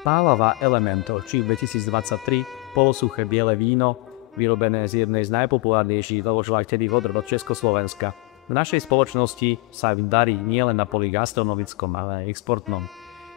Pálava Elementor či 2023 polosuché biele víno, vyrobené z jednej z najpopulárnejších dlhožľahtených odrôd od Československa. V našej spoločnosti sa im darí nielen na poli gastronomickom, ale aj exportnom.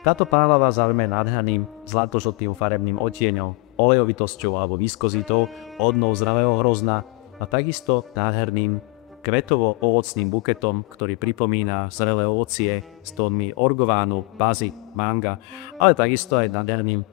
Táto pálava zaujme nádherným zlatožltým farebným odtieňom, olejovitosťou alebo viskozitou, odnou zdravého hrozna a takisto nádherným kvetovo-ovocným buketom, ktorý pripomína zrelé ovocie s tónmi orgovánu, bazy, manga, ale takisto aj nádherným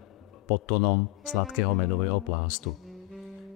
podtónom sladkého medového plástu.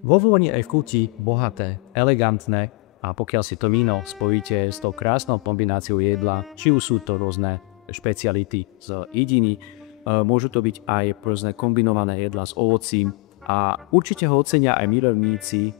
Vo vôni aj v chuti bohaté, elegantné a pokiaľ si to víno spojíte s tou krásnou kombináciou jedla, či už sú to rôzne špeciality z jediny, môžu to byť aj rôzne kombinované jedlá s ovocím a určite ho ocenia aj milovníci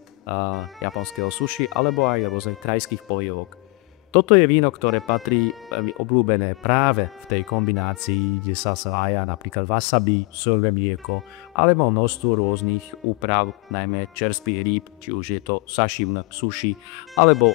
japonského sushi alebo aj rôznych thajských polievok. Toto je víno, ktoré patrí veľmi obľúbené práve v tej kombinácii, kde sa spája napríklad wasabi, sojové mlieko alebo množstvo rôznych úprav, najmä čerstvých rýb, či už je to sashimi, sushi alebo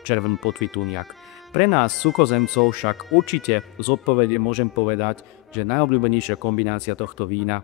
červený potvý tuniak. Pre nás, suchozemcov, však určite zodpovedne môžem povedať, že najobľúbenejšia kombinácia tohto vína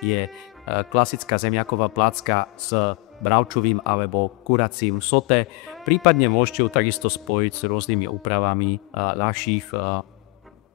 je klasická zemiaková placka s bravčovým alebo kuracím soté. Prípadne môžete ju takisto spojiť s rôznymi úpravami ľahších,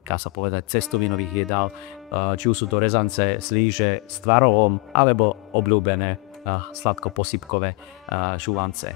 dá sa povedať, cestovinových jedál, či už sú to rezance, slíže s tvarohom alebo obľúbené sladko-posypkové šuvance.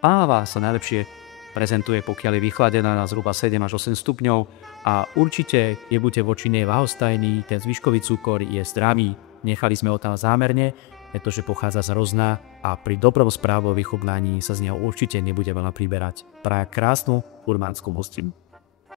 Pálava sa najlepšie prezentuje, pokiaľ je vychladená na zhruba 7 až 8 stupňov a určite nebuďte voči nej ľahostajní, ten zvyškový cukor je zdravý. Nechali sme ho tam zámerne, pretože pochádza z hrozna a pri dobrom správu o vychutnaní sa z neho určite nebude veľa priberať. Prajem krásnu urmánsku hostinu.